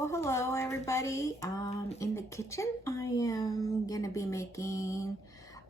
Well, hello everybody. In the kitchen, I am gonna be making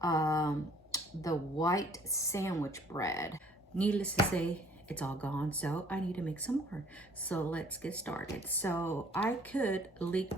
the white sandwich bread. Needless to say, it's all gone, so I need to make some more. So let's get started. So I could link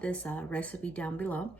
this recipe down below.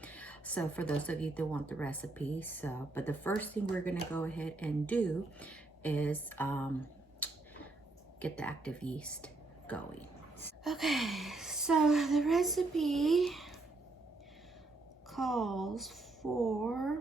So for those of you that want the recipe, but the first thing we're gonna go ahead and do is get the active yeast going. Okay, so the recipe calls for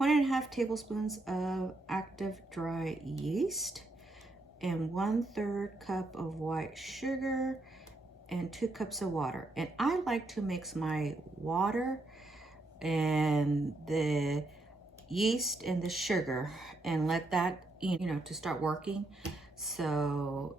1.5 tablespoons of active dry yeast and 1/3 cup of white sugar and 2 cups of water. And I like to mix my water and the yeast and the sugar and let that, to start working. So,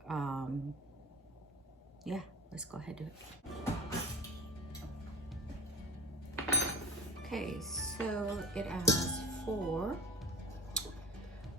yeah, let's go ahead and do it. Okay, so it asks for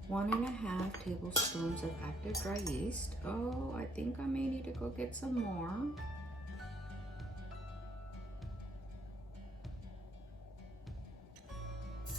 1.5 tablespoons of active dry yeast. Oh, I think I may need to go get some more.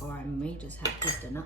Or I may just have just enough.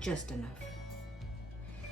Just enough.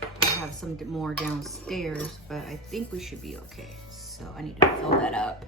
I have some more downstairs, but I think we should be okay. So I need to fill that up.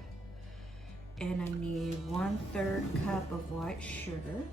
And I need 1/3 cup of white sugar.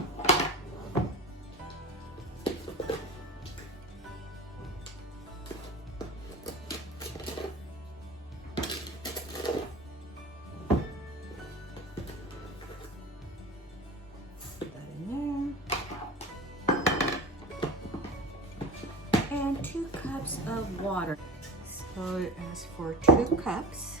And 2 cups of water. So it asks for 2 cups.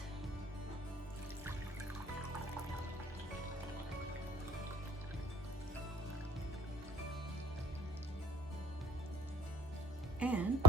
And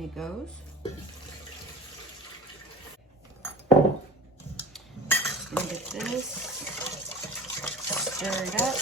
it goes. Just gonna get this, stir it up.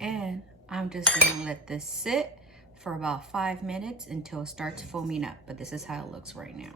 And I'm just gonna let this sit for about 5 minutes until it starts foaming up. But this is how it looks right now.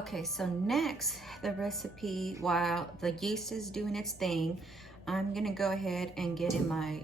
Okay, so next, the recipe, while the yeast is doing its thing, I'm gonna go ahead and get in my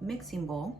mixing bowl.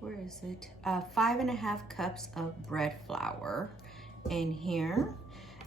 Where is it? 5.5 cups of bread flour in here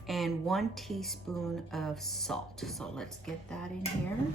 and 1 teaspoon of salt. So let's get that in here.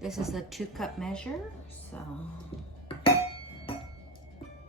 This is a 2-cup measure, so.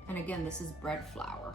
And again, this is bread flour.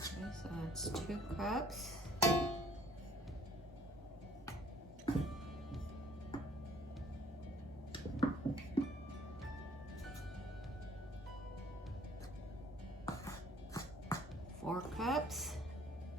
Okay, so that's 2 cups.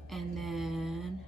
And then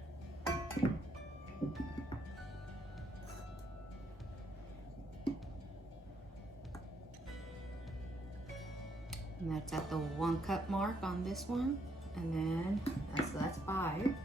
that's at the 1 cup mark on this one. And then that's 5.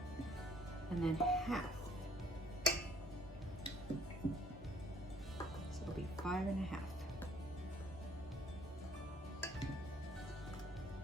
And then half. So it'll be 5.5.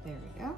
There we go.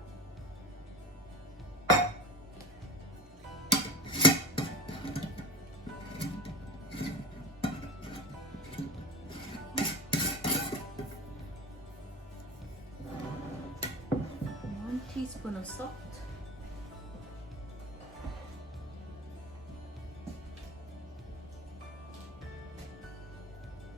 teaspoon of salt.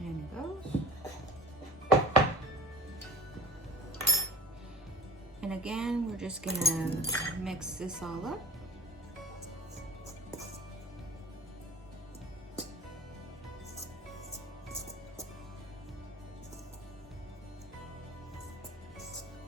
And it goes. And again, we're just gonna mix this all up.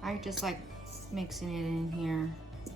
I just like mixing it in here.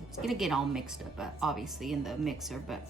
It's gonna get all mixed up, but obviously in the mixer, but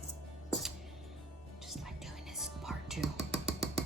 just like doing this part too.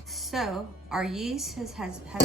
So our yeast has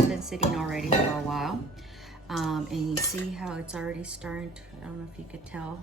been sitting already for a while. And you see how it's already starting to, I don't know if you could tell,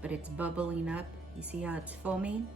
but it's bubbling up. You see how it's foaming?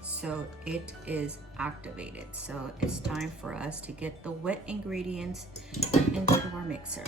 So it is activated. So it's time for us to get the wet ingredients into our mixer.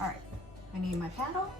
All right, I need my paddle.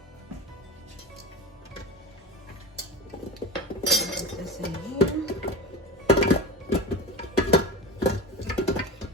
Put this in here.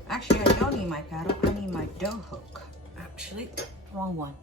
Actually, I don't need my paddle. I need my dough hook. Actually, wrong one.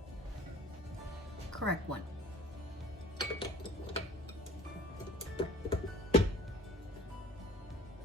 Correct one.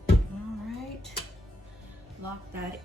All right, lock that in.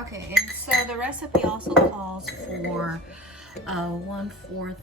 Okay, and so the recipe also calls for 1/4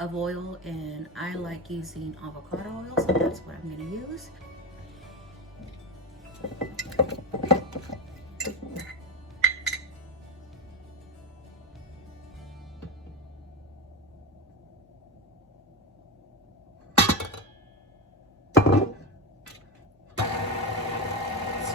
of oil, and I like using avocado oil, so that's what I'm gonna use.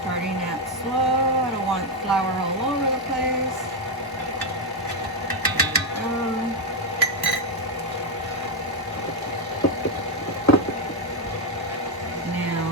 Starting out slow, I don't want flour all over the place. Now,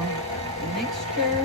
the mixture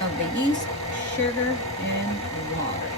of the yeast, sugar, and water.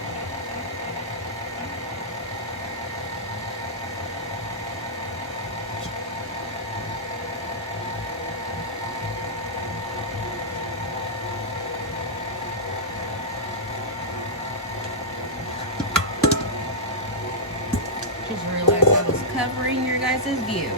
Just realized I was covering your guys' view.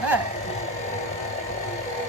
But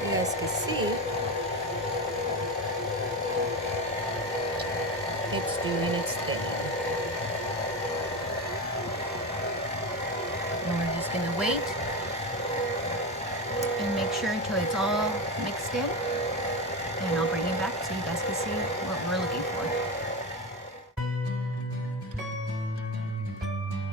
you guys can see it's doing its thing. And we're just gonna wait and make sure until it's all mixed in. And I'll bring it back so you guys can see what we're looking for.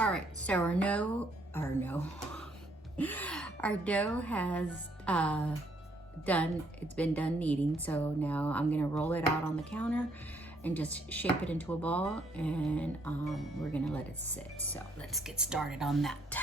All right, so our dough has it's been done kneading. So now I'm gonna roll it out on the counter and just shape it into a ball, and we're gonna let it sit. So let's get started on that.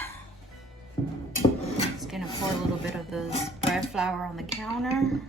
Just gonna pour a little bit of this bread flour on the counter.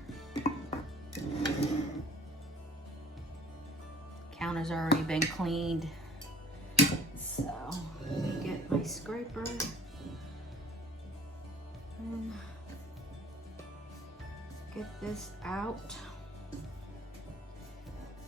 Counter's already been cleaned. So let me get my scraper. Get this out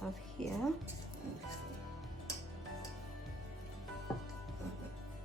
of here.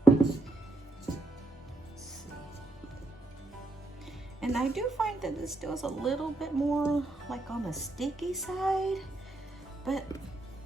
Let's see. And I do find that this dough is a little bit more like on the sticky side, but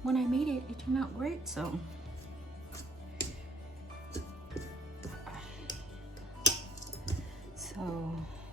when I made it, it turned out great. So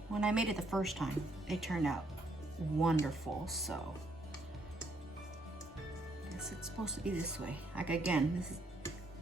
when I made it the first time, it turned out wonderful. So I guess it's supposed to be this way. Like again, this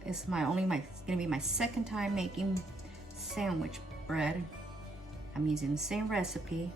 is gonna be my second time making sandwich bread. I'm using the same recipe.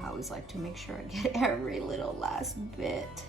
I always like to make sure I get every little last bit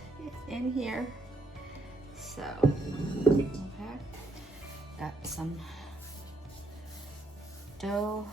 in here. So, okay, got some dough.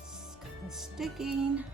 It's kind of sticking.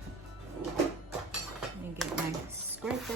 Let me get my scraper.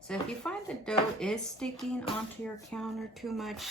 So if you find the dough is sticking onto your counter too much,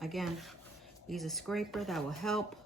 again, use a scraper, that will help.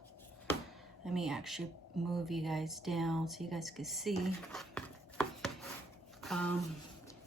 Let me actually move you guys down so you guys can see.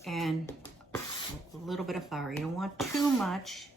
And a little bit of flour. You don't want too much,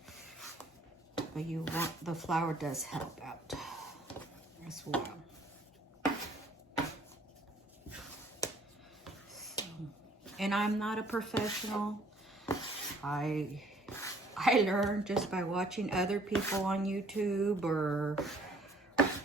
but you want, the flour does help out as well. And I'm not a professional. I learned just by watching other people on YouTube or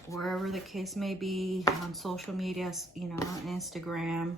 wherever the case may be, on social media, you know, on Instagram.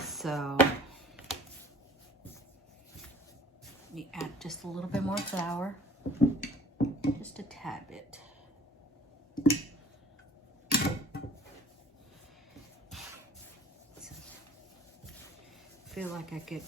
So we add just a little bit more flour, just a tad bit. Feel like I could,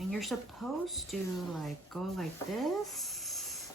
and you're supposed to like go like this.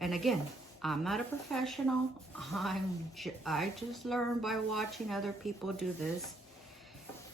And again, I'm not a professional. I just learned by watching other people do this,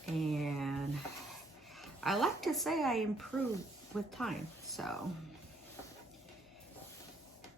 and I like to say I improve with time. So,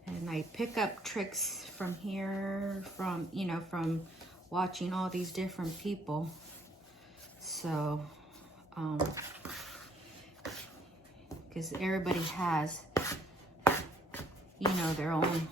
and I pick up tricks from here, from, you know, from watching all these different people. So, because everybody has, you know, their own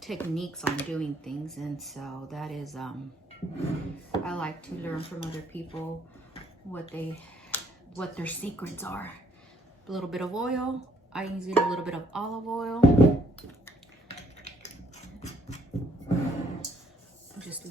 techniques on doing things, and so that is, I like to learn from other people what their secrets are. A little bit of oil. I use a little bit of olive oil. Just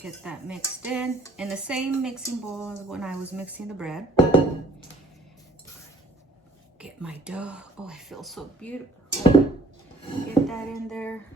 get that mixed in the same mixing bowl as when I was mixing the bread. Get my dough. Oh, it feels so beautiful. Get that in there.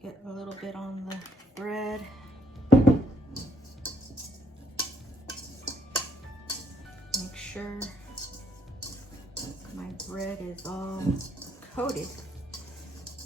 Get a little bit on the bread. Make sure my bread is all coated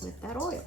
with that oil.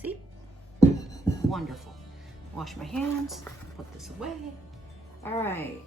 See? Wonderful. Wash my hands, put this away. All right.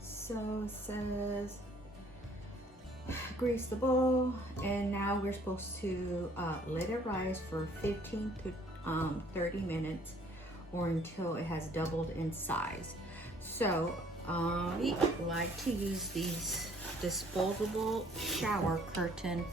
So it says grease the bowl, and now we're supposed to let it rise for 15 to 30 minutes or until it has doubled in size. So we like to use these disposable shower curtain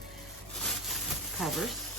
covers,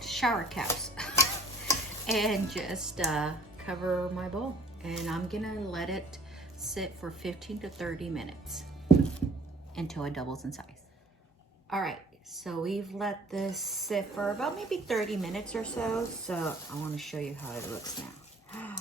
shower caps, and just cover my bowl, and I'm gonna let it sit for 15 to 30 minutes until it doubles in size. All right, so we've let this sit for about maybe 30 minutes or so. So I want to show you how it looks now.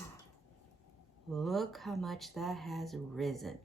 Look how much that has risen.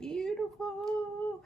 Beautiful.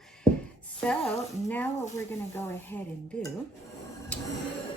So now what we're gonna go ahead and do,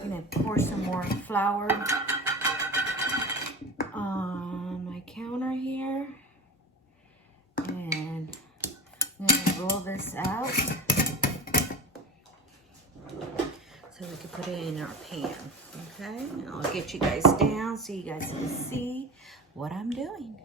I'm gonna pour some more flour on my counter here, and I'm gonna roll this out so we can put it in our pan. Okay, and I'll get you guys down so you guys can see what I'm doing.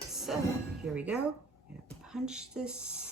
So here we go. I'm gonna punch this.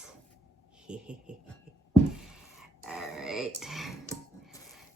All right,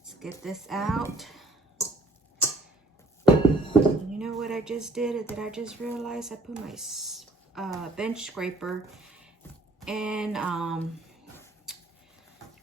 let's get this out. You know what I just did? That I just realized I put my bench scraper in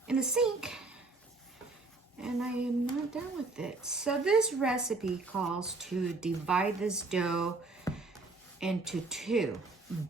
the sink, and I am not done with it. So this recipe calls to divide this dough into two,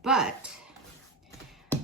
but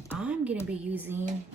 I'm gonna be using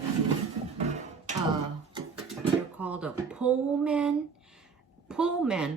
they're called a Pullman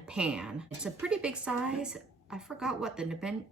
pan. It's a pretty big size. I forgot what the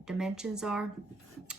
dimensions are,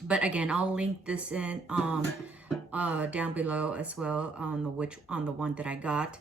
but again, I'll link this in down below as well on the one that I got,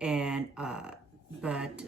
and but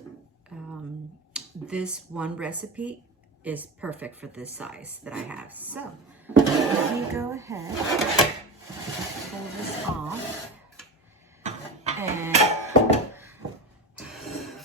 this one recipe is perfect for this size that I have. So let me go ahead, pull this off. And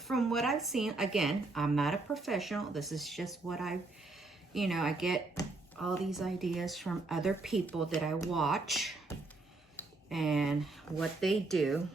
from what I've seen, again, I'm not a professional. This is just what I get all these ideas from other people that I watch and what they do.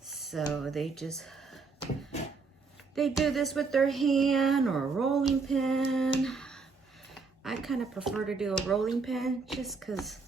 So they do this with their hand or a rolling pin. I kind of prefer to do a rolling pin just because,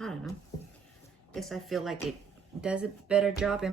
I don't know, guess I feel like it does a better job.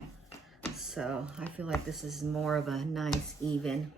So I feel like this is more of a nice, even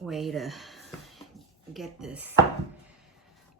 way to get this.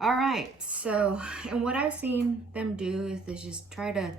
All right, so, and what I've seen them do is they just try to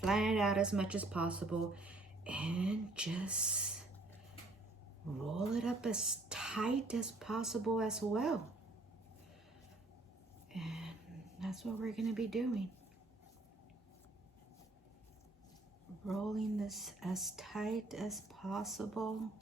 flatten it out as much as possible and just roll it up as tight as possible as well. And that's what we're gonna be doing. Rolling this as tight as possible.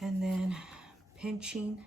And then pinching,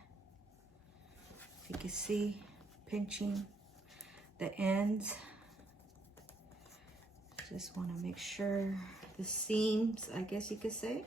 if you can see, pinching the ends. Just want to make sure the seams, I guess you could say,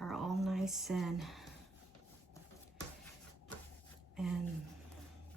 are all nice and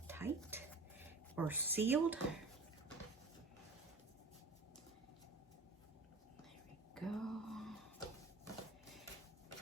tight or sealed. There we go.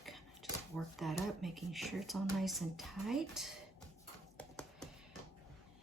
Kind of just work that up, making sure it's all nice and tight.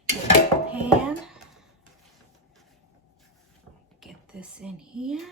Pan. Get this in here.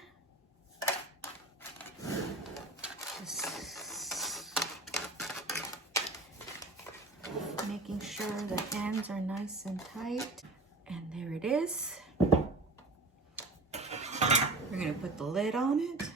Just making sure the ends are nice and tight. And there it is. We're gonna put the lid on it.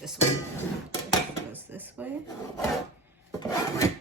This way. It goes this way. There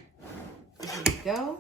we go.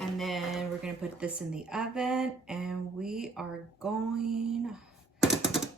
And then we're gonna put this in the oven, and we are going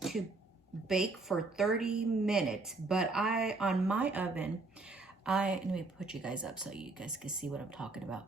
to bake for 30 minutes. But on my oven, let me put you guys up so you guys can see what I'm talking about.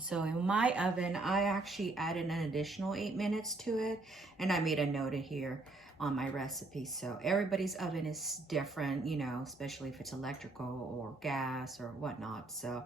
So in my oven, I actually added an additional 8 minutes to it, and I made a note here on my recipe. So everybody's oven is different, you know, especially if it's electrical or gas or whatnot. So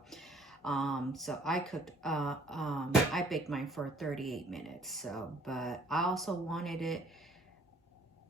so I cooked, I baked mine for 38 minutes. So, but I also wanted it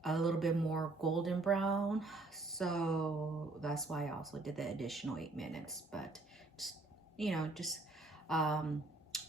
a little bit more golden brown. So that's why I also did the additional 8 minutes. But, just, you know, just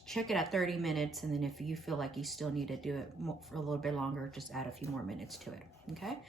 check it at 30 minutes. And then if you feel like you still need to do it for a little bit longer, just add a few more minutes to it. Okay.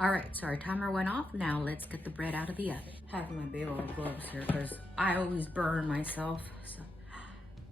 All right, so our timer went off. Now let's get the bread out of the oven. I have my big old gloves here because I always burn myself. So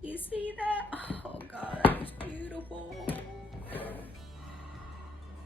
you see that? Oh God, it's beautiful.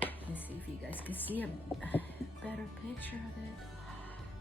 Let me see if you guys can see a better picture of it.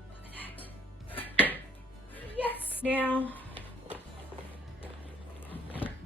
Look at that. Yes. Now,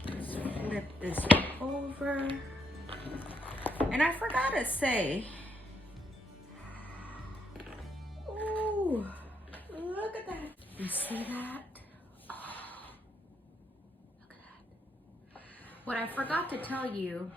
let's flip this over. And I forgot to say, look at that. You see that? Oh, look at that. What I forgot to tell you,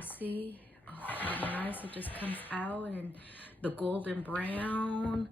see, oh, how nice it just comes out, and the golden brown.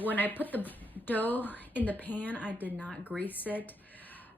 When I put the dough in the pan, I did not grease it.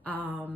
I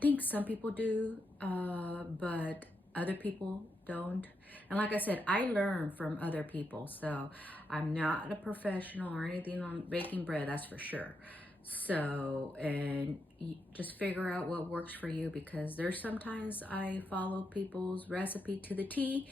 think some people do, but other people don't. And like I said, I learn from other people, so I'm not a professional or anything on baking bread, that's for sure. So, and you just figure out what works for you, because there's sometimes I follow people's recipe to the T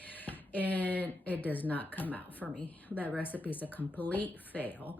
and it does not come out for me. That recipe is a complete fail.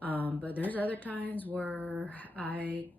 But there's other times where I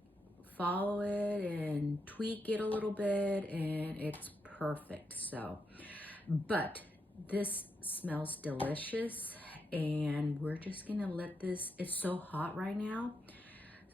follow it and tweak it a little bit and it's perfect. So, but this smells delicious, and we're just gonna let this, it's so hot right now,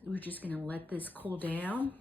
we're just gonna let this cool down,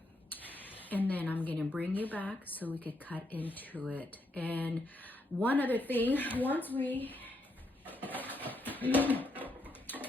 and then I'm gonna bring you back so we could cut into it. And one other thing, once we,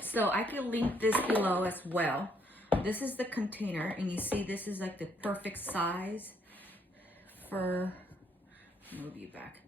so I can link this below as well. This is the container, and you see this is like the perfect size for, move you back.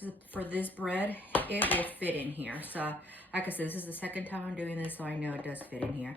So for this bread, it will fit in here. So like I said, this is the second time I'm doing this, so I know it does fit in here.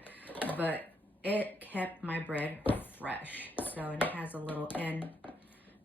But it kept my bread fresh. So, and it has a little end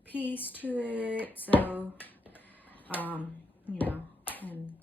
piece to it. So, you know, and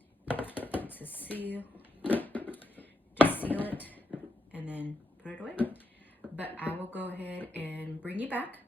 it's a seal. Just seal it and then put it away. But I will go ahead and bring you back,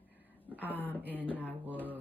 and I will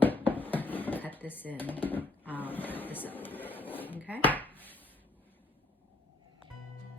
cut this in, cut this up, okay?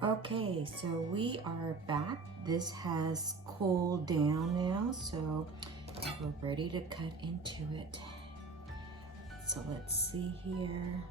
Okay, so we are back. This has cooled down now, so we're ready to cut into it. So let's see here.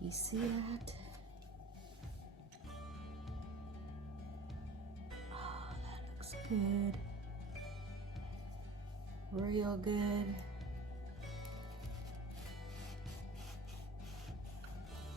You see that? Oh, that looks good. Real good.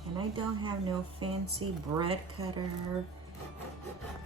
And I don't have no fancy bread cutter.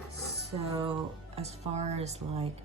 So as far as like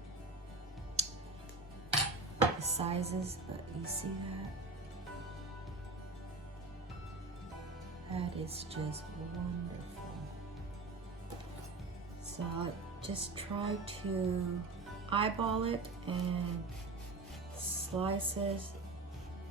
the sizes, but you see that? That is just wonderful. So I'll just try to eyeball it and slices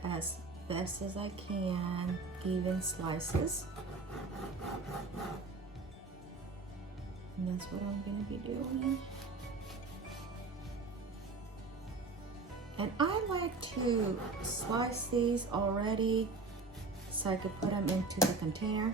as best as I can, even slices. And that's what I'm gonna be doing. And I like to slice these already so I could put them into the container.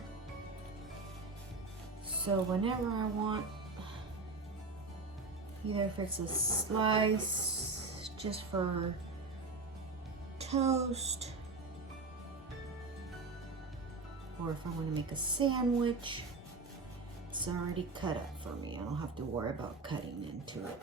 So whenever I want, either if it's a slice just for toast, or if I want to make a sandwich, it's already cut up for me. I don't have to worry about cutting into it.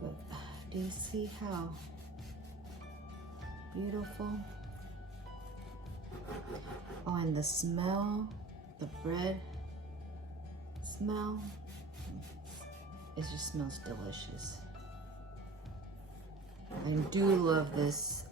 But do you see how beautiful? Oh, and the smell, the bread smell, it just smells delicious. I do love this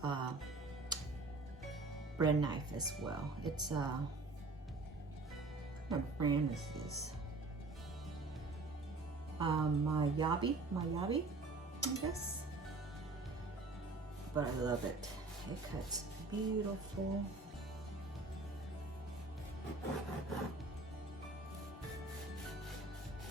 bread knife as well. It's what brand is this? Mayabi, I guess. But I love it. It cuts beautiful.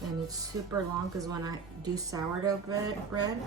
And it's super long because when I do sourdough bread,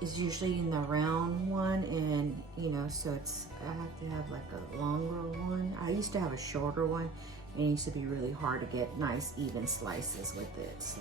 it's usually in the round one, and you know, so it's, I have to have like a longer one. I used to have a shorter one, and it used to be really hard to get nice even slices with it. So,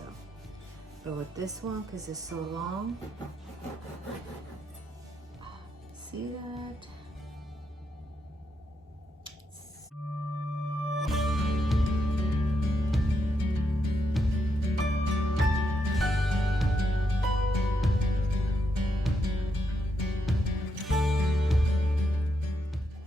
but with this one, because it's so long, see that?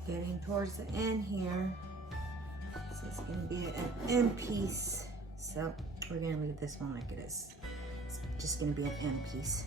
Getting towards the end here, so it's going to be an end piece. So we're going to leave this one like it is. It's just going to be an end piece.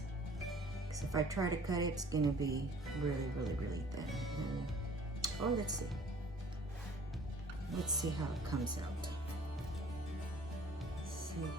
Because if I try to cut it, it's going to be really, really, really thin. And, oh, let's see. Let's see how it comes out. Let's see here.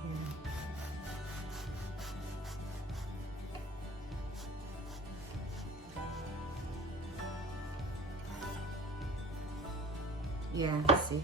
Yeah, see?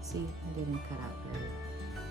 See, I didn't cut out very.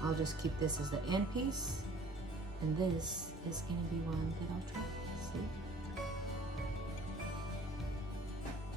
I'll just keep this as the end piece, and this is going to be one that I'll try. See?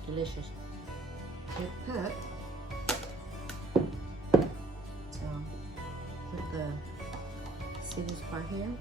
Delicious. Good cut. So, put the, see this part here?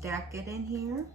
stack it in here.